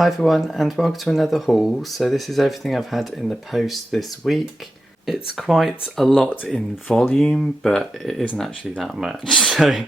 Hi everyone and welcome to another haul. So this is everything I've had in the post this week. It's quite a lot in volume, but it isn't actually that much. So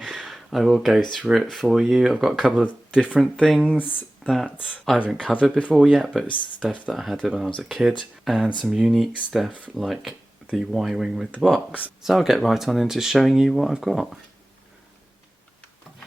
I will go through it for you. I've got a couple of different things that I haven't covered before yet, but it's stuff that I had when I was a kid, and some unique stuff like the Y-wing with the box. So I'll get right on into showing you what I've got.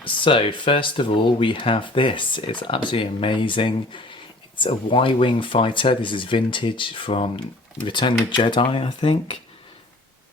So first of all we have this. It's absolutely amazing. It's a Y-wing fighter. This is vintage from Return of the Jedi, I think.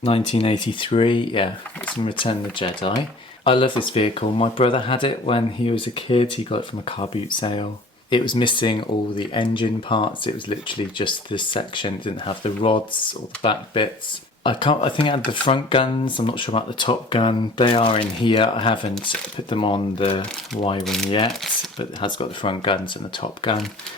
1983, yeah, it's from Return of the Jedi. I love this vehicle. My brother had it when he was a kid. He got it from a car boot sale. It was missing all the engine parts. It was literally just this section. It didn't have the rods or the back bits. I think it had the front guns. I'm not sure about the top gun. They are in here. I haven't put them on the Y-wing yet, but it has got the front guns and the top gun.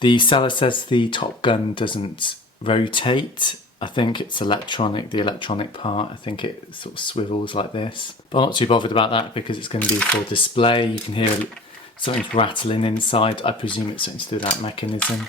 The seller says the top gun doesn't rotate. I think it's electronic, the electronic part. I think it sort of swivels like this. But I'm not too bothered about that because it's going to be for display. You can hear something's rattling inside. I presume it's something to do with that mechanism.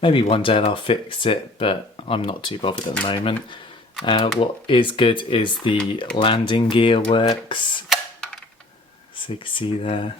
Maybe one day they'll fix it, but I'm not too bothered at the moment. What is good is the landing gear works. So you can see there,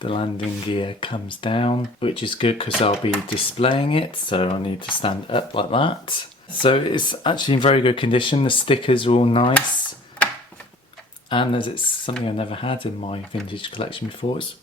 the landing gear comes down, which is good because I'll be displaying it, so I need to stand up like that. So it's actually in very good condition. The stickers are all nice, and as it's something I never had in my vintage collection before, it's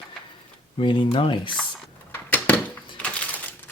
really nice.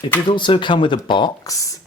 It did also come with a box.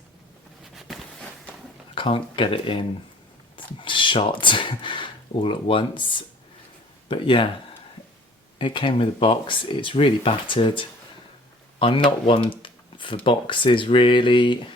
Can't get it in shot all at once, but yeah, it came with a box. It's really battered. I'm not one for boxes really.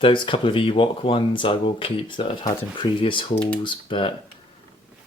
Those couple of Ewok ones I will keep that I've had in previous hauls, but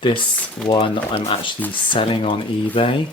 this one I'm actually selling on eBay.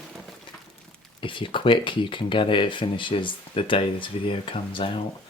If you're quick you can get it. It finishes the day this video comes out.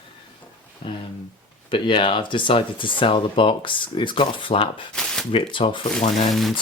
But yeah, I've decided to sell the box. It's got a flap ripped off at one end.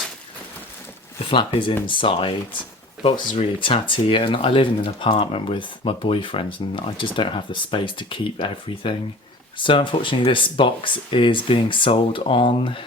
The flap is inside. The box is really tatty, and I live in an apartment with my boyfriend and I just don't have the space to keep everything. So unfortunately this box is being sold on,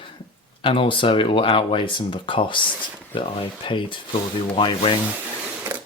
and also it will outweigh some of the cost that I paid for the Y-wing.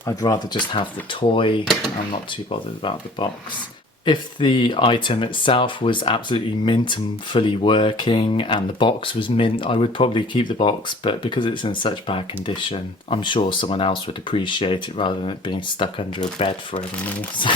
I'd rather just have the toy. I'm not too bothered about the box. If the item itself was absolutely mint and fully working and the box was mint, I would probably keep the box, but because it's in such bad condition, I'm sure someone else would appreciate it rather than it being stuck under a bed forevermore. So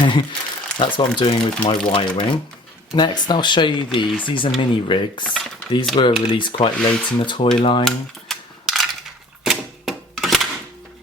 that's what I'm doing with my Y-wing. Next I'll show you these. These are mini rigs. These were released quite late in the toy line.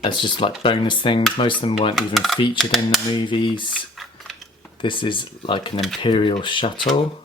As just like bonus things. Most of them weren't even featured in the movies. This is like an Imperial shuttle.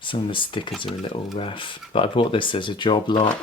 Some of the stickers are a little rough, but I bought this as a job lot.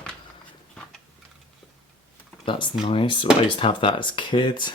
That's nice. I used to have that as a kid.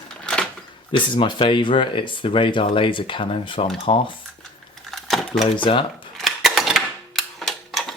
This is my favourite. It's the radar laser cannon from Hoth. It blows up,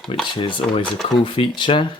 which is always a cool feature.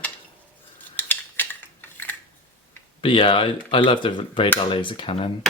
But yeah, I love the radar laser cannon.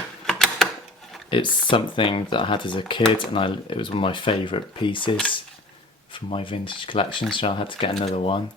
It's something that I had as a kid, and it was one of my favourite pieces from my vintage collection, so I had to get another one.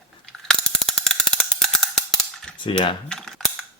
So yeah,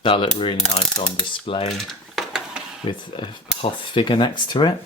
that'll look really nice on display with a Hoth figure next to it.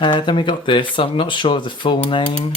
Then we got this. I'm not sure of the full name.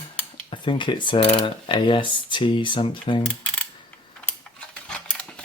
I think it's a AST something.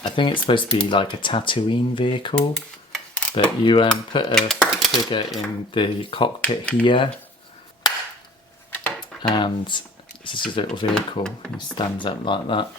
I think it's supposed to be like a Tatooine vehicle, but you put a figure in the cockpit here, and this is a little vehicle. It stands up like that.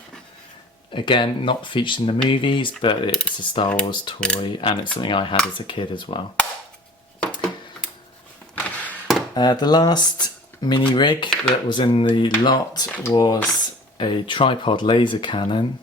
Again, not featured in the movies, but it's a Star Wars toy, and it's something I had as a kid as well. The last mini rig that was in the lot was a tripod laser cannon.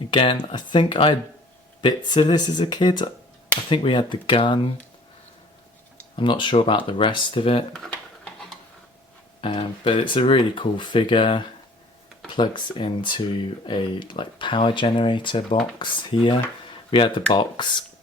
Again, I think I had bits of this as a kid. I think we had the gun. I'm not sure about the rest of it. But it's a really cool figure. Plugs into a power generator box here. We had the box.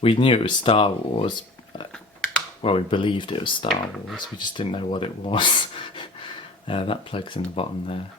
We knew it was Star Wars. Well, we believed it was Star Wars. We just didn't know what it was. That plugs in the bottom there,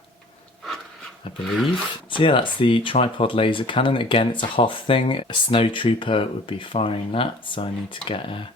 I believe. So yeah, that's the tripod laser cannon. Again, it's a Hoth thing. A snowtrooper would be firing that, so I need to get a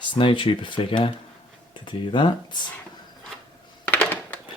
snowtrooper figure to do that.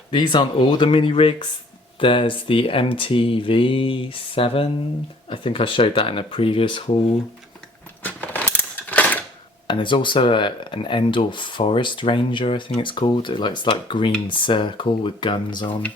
These aren't all the mini rigs. There's the MTV7. I think I showed that in a previous haul. And there's also an Endor Forest Ranger, I think it's called. It's like green circle with guns on.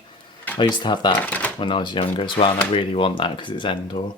I used to have that when I was younger as well, and I really want that because it's Endor.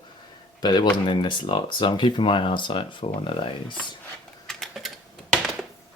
But it wasn't in this lot, so I'm keeping my eyes out for one of those.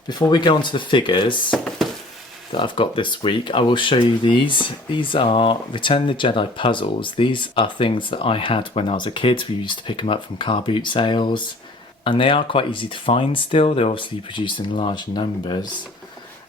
Before we go on to the figures that I've got this week, I will show you these. These are Return of the Jedi puzzles. These are things that I had when I was a kid. We used to pick them up from car boot sales. And they are quite easy to find still. They're obviously produced in large numbers.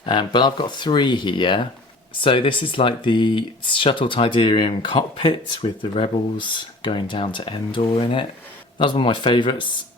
But I've got 3 here. So this is like the Shuttle Tidarium cockpit with the rebels going down to Endor in it. That was one of my favourites.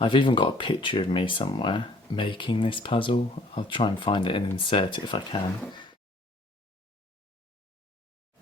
I've even got a picture of me somewhere making this puzzle. I'll try and find it and insert it if I can.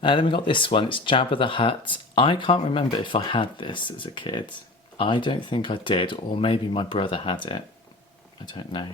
Then we got this one. It's Jabba the Hutt. I can't remember if I had this as a kid. I don't think I did, or maybe my brother had it. I don't know.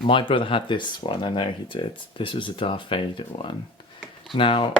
My brother had this one, I know he did. This was a Darth Vader one. Now,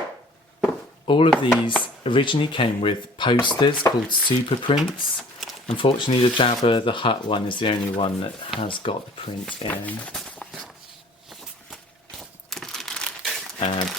all of these originally came with posters called super prints. Unfortunately, the Jabba the Hutt one is the only one that has got the print in.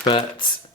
But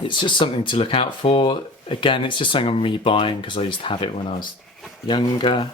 it's just something to look out for. Again, it's just something I'm rebuying because I used to have it when I was younger.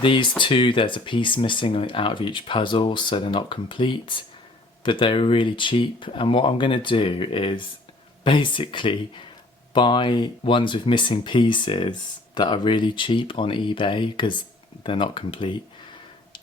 These 2, there's a piece missing out of each puzzle, so they're not complete, but they're really cheap. And what I'm going to do is basically buy ones with missing pieces that are really cheap on eBay because they're not complete,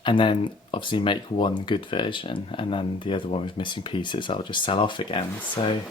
and then obviously make one good version, and then the other one with missing pieces I'll just sell off again. So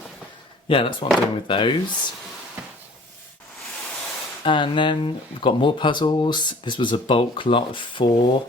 yeah, that's what I'm doing with those. And then we've got more puzzles. This was a bulk lot of 4.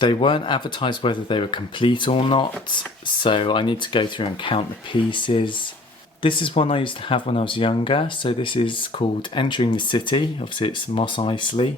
They weren't advertised whether they were complete or not, so I need to go through and count the pieces. This is one I used to have when I was younger. So this is called Entering the City. Obviously it's Mos Eisley.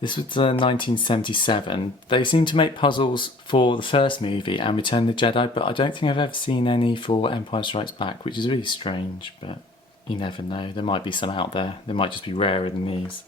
This was 1977. They seem to make puzzles for the first movie and Return of the Jedi, but I don't think I've ever seen any for Empire Strikes Back, which is really strange, but you never know. There might be some out there. They might just be rarer than these.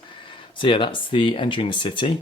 So yeah, that's the Entering the City.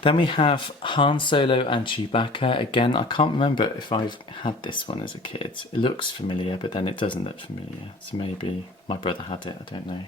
Then we have Han Solo and Chewbacca. Again, I can't remember if I've had this one as a kid. It looks familiar, but then it doesn't look familiar. So maybe my brother had it, I don't know.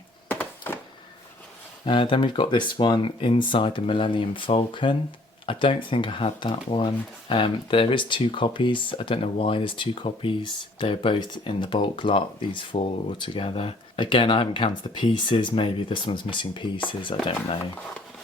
Then we've got this one, Inside the Millennium Falcon. I don't think I had that one. There is 2 copies. I don't know why there's 2 copies. They're both in the bulk lot, these 4 all together. Again, I haven't counted the pieces. Maybe this one's missing pieces, I don't know.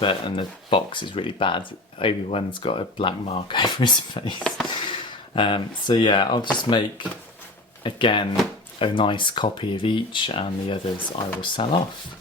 And the box is really bad. Obi-Wan's got a black mark over his face. So yeah, I'll just make, again, a nice copy of each, and the others I will sell off.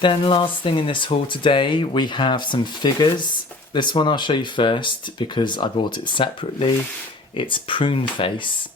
Then last thing in this haul today, we have some figures. This one I'll show you first because I bought it separately. It's Pruneface.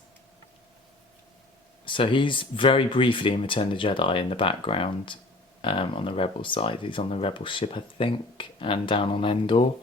So he's very briefly in Return of the Jedi in the background on the Rebel side. He's on the Rebel ship, I think, and down on Endor.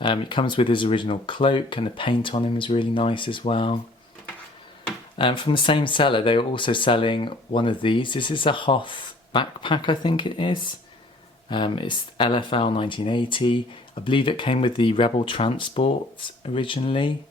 It comes with his original cloak, and the paint on him is really nice as well. From the same seller, they were also selling one of these. This is a Hoth backpack, I think it is. It's LFL 1980. I believe it came with the Rebel transport originally,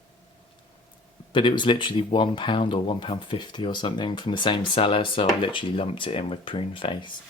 but it was literally £1 or £1.50 or something from the same seller, so I literally lumped it in with Pruneface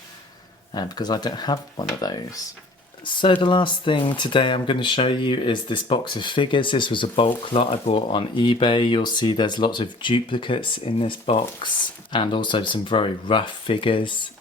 because I don't have one of those. So the last thing today I'm going to show you is this box of figures. This was a bulk lot I bought on eBay. You'll see there's lots of duplicates in this box and also some very rough figures.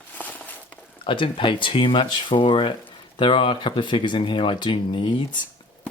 I didn't pay too much for it. There are a couple of figures in here I do need.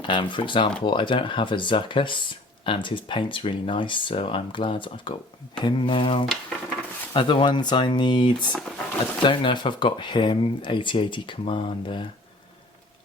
For example, I don't have a Zuckuss, and his paint's really nice, so I'm glad I've got him now. Other ones I need, I don't know if I've got him, 8080 Commander.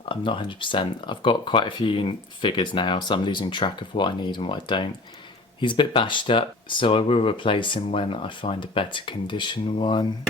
I'm not 100%. I've got quite a few figures now, so I'm losing track of what I need and what I don't. He's a bit bashed up, so I will replace him when I find a better condition one.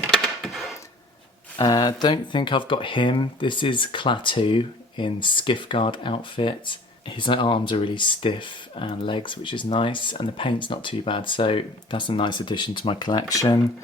Don't think I've got him. This is Klaatu in Skiff Guard outfit. His arms are really stiff and legs, which is nice, and the paint's not too bad, so that's a nice addition to my collection.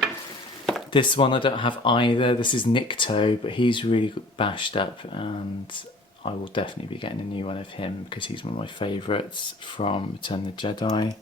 This one I don't have either. This is Nikto, but he's really bashed up, and I will definitely be getting a new one of him because he's one of my favourites from Return of the Jedi.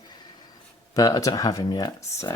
But I don't have him yet, so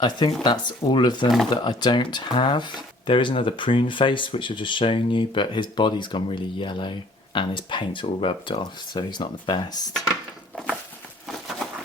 I think that's all of them that I don't have. There is another prune face, which I've just shown you, but his body's gone really yellow and his paint's all rubbed off, so he's not the best.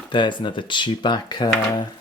There's another Chewbacca.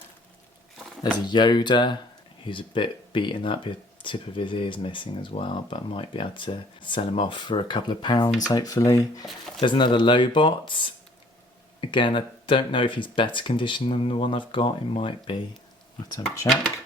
There's a Yoda, who's a bit beaten up. The tip of his ear's missing as well, but I might be able to sell him off for a couple of pounds, hopefully. There's another Lobot. Again, I don't know if he's better condition than the one I've got. It might be. I'll have to have a check.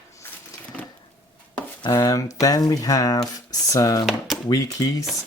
Then we have some Weekies,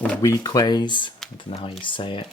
or Weequays. I don't know how you say it.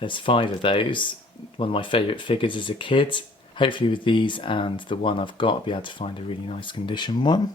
There's 5 of those. One of my favourite figures as a kid. Hopefully with these and the one I've got, I'll be able to find a really nice condition one.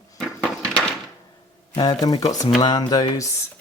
Then we've got some Landos.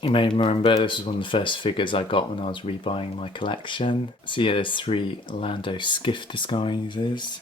You may remember this was one of the first figures I got when I was rebuying my collection. So yeah, there's 3 Lando skiff disguises.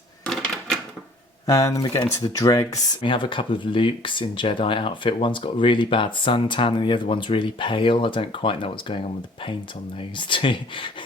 And then we get into the dregs. We have a couple of Lukes in Jedi outfit. One's got really bad suntan and the other one's really pale. I don't quite know what's going on with the paint on those two.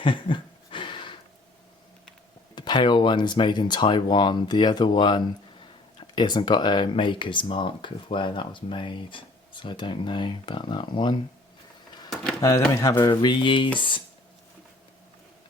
The pale one is made in Taiwan. The other one hasn't got a maker's mark of where that was made. So I don't know about that one. Then we have a reuse.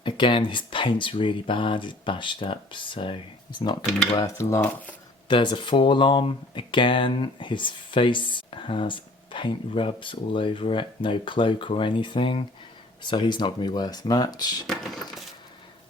Again, his paint's really bad, it's bashed up, so it's not going to be worth a lot. There's a Forlom. Again, his face has paint rubs all over it, no cloak or anything, so he's not going to be worth much.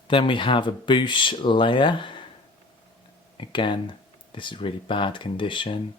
Then we have a Bouche Leia. Again, this is really bad condition.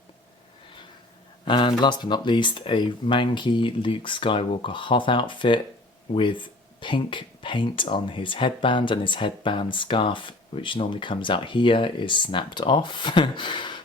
And last but not least, a manky Luke Skywalker Hoth outfit with pink paint on his headband, and his headband scarf, which normally comes out here, is snapped off.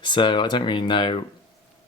So I don't really know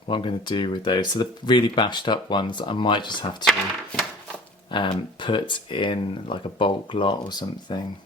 what I'm going to do with those. So the really bashed up ones I might just have to put in like a bulk lot or something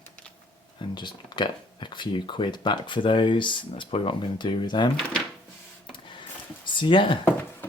and just get a few quid back for those. That's probably what I'm going to do with them. So yeah,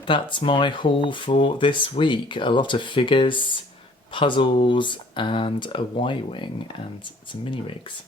that's my haul for this week. A lot of figures, puzzles and a Y-Wing and some mini rigs.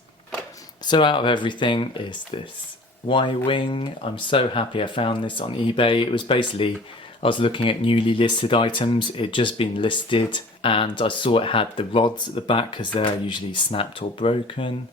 So out of everything is this Y-Wing. I'm so happy I found this on eBay. It was basically, I was looking at newly listed items. It'd just been listed and I saw it had the rods at the back because they're usually snapped or broken,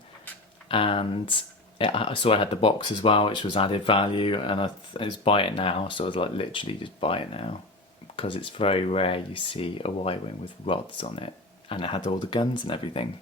and I saw it had the box as well, which was added value, and I was buy it now. So I was like, literally just buy it now, because it's very rare you see a Y-Wing with rods on it, and it had all the guns and everything.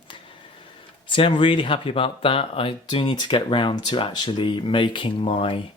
See, I'm really happy about that. I do need to get round to actually making my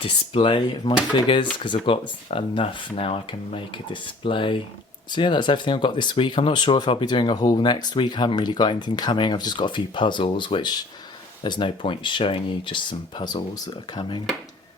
display of my figures, because I've got enough now I can make a display. So yeah, that's everything I've got this week. I'm not sure if I'll be doing a haul next week. I haven't really got anything coming. I've just got a few puzzles, which there's no point showing you just some puzzles that are coming.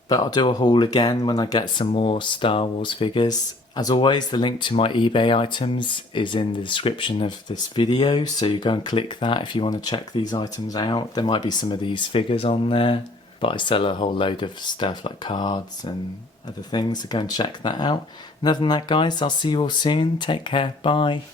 But I'll do a haul again when I get some more Star Wars figures. As always, the link to my eBay items is in the description of this video, so you go and click that if you want to check these items out. There might be some of these figures on there, but I sell a whole load of stuff like cards and other things, so go and check that out. And other than that, guys, I'll see you all soon. Take care. Bye.